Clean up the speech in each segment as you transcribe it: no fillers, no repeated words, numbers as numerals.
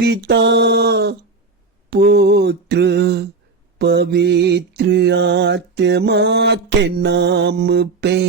पिता पुत्र पवित्र आत्मा के नाम पे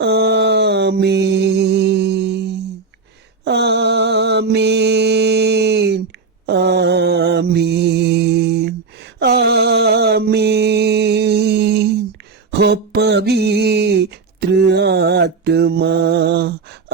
आमीन आमीन आमीन आमीन। हो पवित्र आत्मा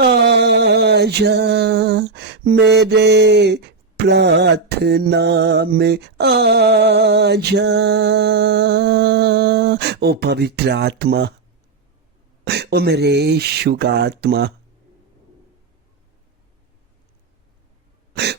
आजा मेरे प्रार्थना में आजा। ओ पवित्र आत्मा, ओ मेरे यीशु का आत्मा,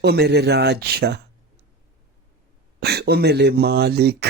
ओ मेरे राजा, ओ मेरे मालिक,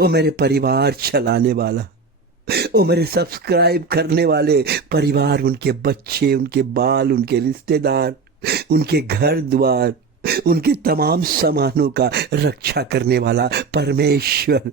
ओ मेरे परिवार चलाने वाला, ओ मेरे सब्सक्राइब करने वाले परिवार, उनके बच्चे, उनके बाल, उनके रिश्तेदार, उनके घर द्वार, उनके तमाम सामानों का रक्षा करने वाला परमेश्वर,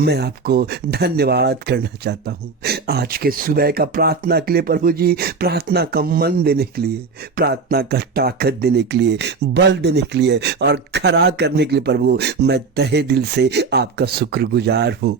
मैं आपको धन्यवाद करना चाहता हूँ आज के सुबह का प्रार्थना के लिए प्रभु जी, प्रार्थना का मन देने के लिए, प्रार्थना का ताकत देने के लिए, बल देने के लिए और खड़ा करने के लिए प्रभु, मैं तहे दिल से आपका शुक्रगुजार हूँ।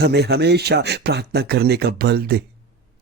हमें हमेशा प्रार्थना करने का बल दे,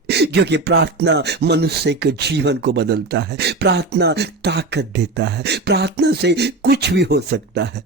क्योंकि प्रार्थना मनुष्य के जीवन को बदलता है, प्रार्थना ताकत देता है, प्रार्थना से कुछ भी हो सकता है।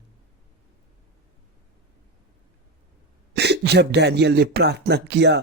जब डैनियल ने प्रार्थना किया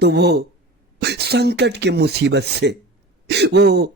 तो वो संकट के मुसीबत से, वो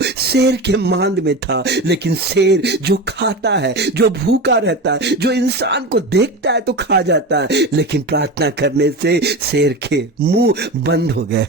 शेर के मांद में था, लेकिन शेर जो खाता है, जो भूखा रहता है, जो इंसान को देखता है तो खा जाता है, लेकिन प्रार्थना करने से शेर के मुंह बंद हो गए।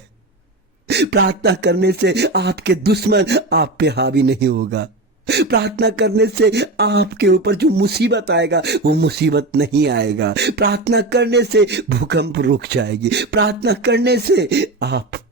प्रार्थना करने से आपके दुश्मन आप पे हावी नहीं होगा। प्रार्थना करने से आपके ऊपर जो मुसीबत आएगा वो मुसीबत नहीं आएगा। प्रार्थना करने से भूकंप रुक जाएगी। प्रार्थना करने से आप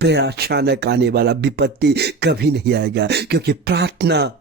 पे अचानक आने वाला विपत्ति कभी नहीं आएगा, क्योंकि प्रार्थना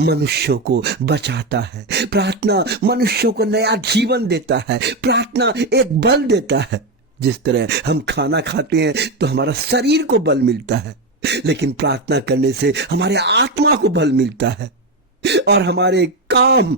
मनुष्यों को बचाता है, प्रार्थना मनुष्यों को नया जीवन देता है, प्रार्थना एक बल देता है। जिस तरह हम खाना खाते हैं तो हमारा शरीर को बल मिलता है, लेकिन प्रार्थना करने से हमारे आत्मा को बल मिलता है, और हमारे काम,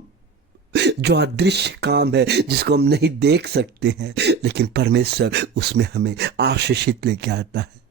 जो अदृश्य काम है जिसको हम नहीं देख सकते हैं, लेकिन परमेश्वर उसमें हमें आशीषित लेके आता है।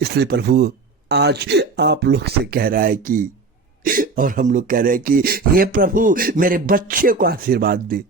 इसलिए प्रभु आज आप लोग से कह रहा है कि, और हम लोग कह रहे हैं कि हे प्रभु मेरे बच्चे को आशीर्वाद दे।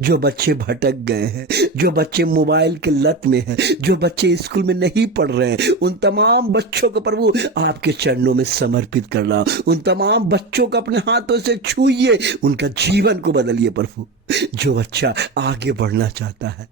जो बच्चे भटक गए हैं, जो बच्चे मोबाइल के लत में हैं, जो बच्चे स्कूल में नहीं पढ़ रहे हैं, उन तमाम बच्चों को प्रभु आपके चरणों में समर्पित कर रहा हूं। उन तमाम बच्चों को अपने हाथों से छूइए, उनका जीवन को बदलिए प्रभु। जो बच्चा आगे बढ़ना चाहता है,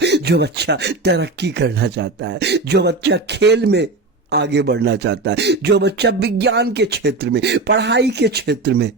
जो बच्चा तरक्की करना चाहता है, जो बच्चा खेल में आगे बढ़ना चाहता है, जो बच्चा विज्ञान के क्षेत्र में, पढ़ाई के क्षेत्र में,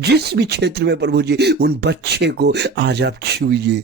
जिस भी क्षेत्र में प्रभु जी, उन बच्चे को आज आप छूइए,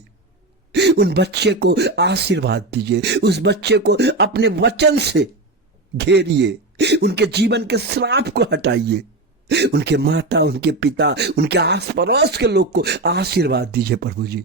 उन बच्चे को आशीर्वाद दीजिए, उस बच्चे को अपने वचन से घेरिए, उनके जीवन के श्राप को हटाइए, उनके माता, उनके पिता, उनके आस पड़ोस के लोग को आशीर्वाद दीजिए प्रभु जी,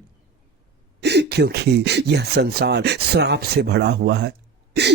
क्योंकि यह संसार श्राप से भरा हुआ है,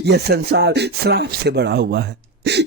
यह संसार श्राप से भरा हुआ है,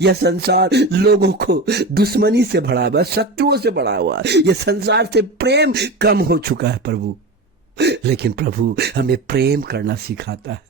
यह संसार लोगों को दुश्मनी से भरा हुआ है, शत्रुओं से भरा हुआ है, यह संसार से प्रेम कम हो चुका है प्रभु। लेकिन प्रभु हमें प्रेम करना सिखाता है,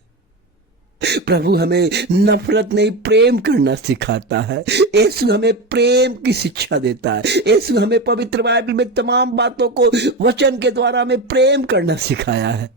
प्रभु हमें नफरत नहीं प्रेम करना सिखाता है। यीशु हमें प्रेम की शिक्षा देता है। यीशु हमें पवित्र बाइबल में तमाम बातों को वचन के द्वारा हमें प्रेम करना सिखाया है।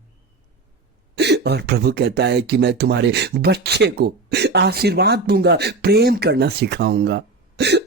और प्रभु कहता है कि मैं तुम्हारे बच्चे को आशीर्वाद दूंगा, प्रेम करना सिखाऊंगा,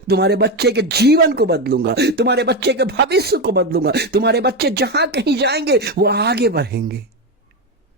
तुम्हारे बच्चे के जीवन को बदलूंगा, तुम्हारे बच्चे के भविष्य को बदलूंगा, तुम्हारे बच्चे जहां कहीं जाएंगे वो आगे बढ़ेंगे।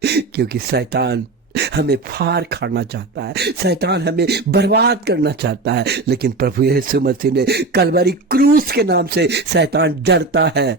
क्योंकि शैतान हमें फाड़ खाना चाहता है, शैतान हमें बर्बाद करना चाहता है, लेकिन प्रभु यीशु मसीह ने कलवरी क्रूस के नाम से शैतान डरता है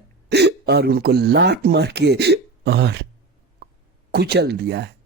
और उनको लात मार के और कुचल दिया है,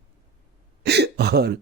और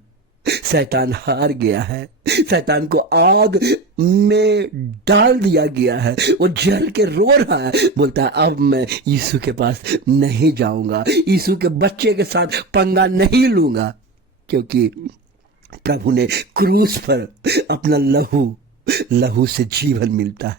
शैतान हार गया है। शैतान को आग में डाल दिया गया है, वो जल के रो रहा है, बोलता है अब मैं यीशु के पास नहीं जाऊंगा, यीशु के बच्चे के साथ पंगा नहीं लूंगा, क्योंकि प्रभु ने क्रूस पर अपना लहू से जीवन मिलता है,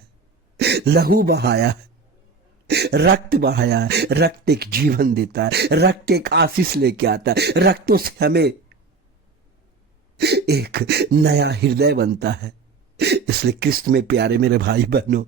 लहू बहाया, रक्त बहाया। रक्त एक जीवन देता है, रक्त एक आशीष लेके आता है, रक्तों से हमें एक नया हृदय बनता है। इसलिए क्रिस्त में प्यारे मेरे भाई बहनों,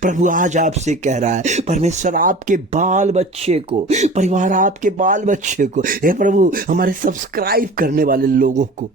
प्रभु आज आपसे कह रहा है, परमेश्वर आपके बाल बच्चे को, परिवार आपके बाल बच्चे को, हे प्रभु हमारे सब्सक्राइब करने वाले लोगों को,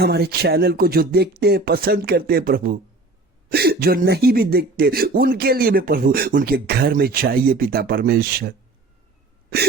हमारे चैनल को जो देखते हैं, पसंद करते हैं, प्रभु जो नहीं भी देखते उनके लिए भी प्रभु उनके घर में जाइए पिता परमेश्वर,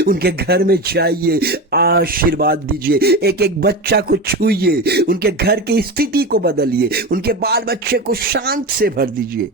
उनके घर में जाइए, आशीर्वाद दीजिए, एक एक बच्चा को छूइए, उनके घर की स्थिति को बदलिए, उनके बाल बच्चे को शांत से भर दीजिए,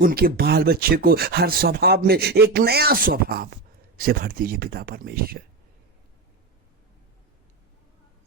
उनके बाल बच्चे को हर स्वभाव में एक नया स्वभाव से भर दीजिए पिता परमेश्वर।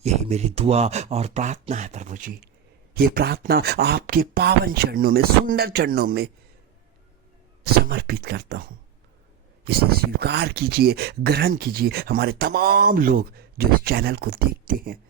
यही मेरी दुआ और प्रार्थना है प्रभु जी। ये प्रार्थना आपके पावन चरणों में, सुंदर चरणों में समर्पित करता हूं। इसे स्वीकार कीजिए, ग्रहण कीजिए। हमारे तमाम लोग जो इस चैनल को देखते हैं,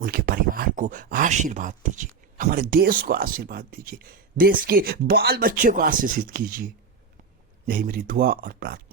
उनके परिवार को आशीर्वाद दीजिए, हमारे देश को आशीर्वाद दीजिए, देश के बाल बच्चे को आशीषित कीजिए। यही मेरी दुआ और प्रार्थना।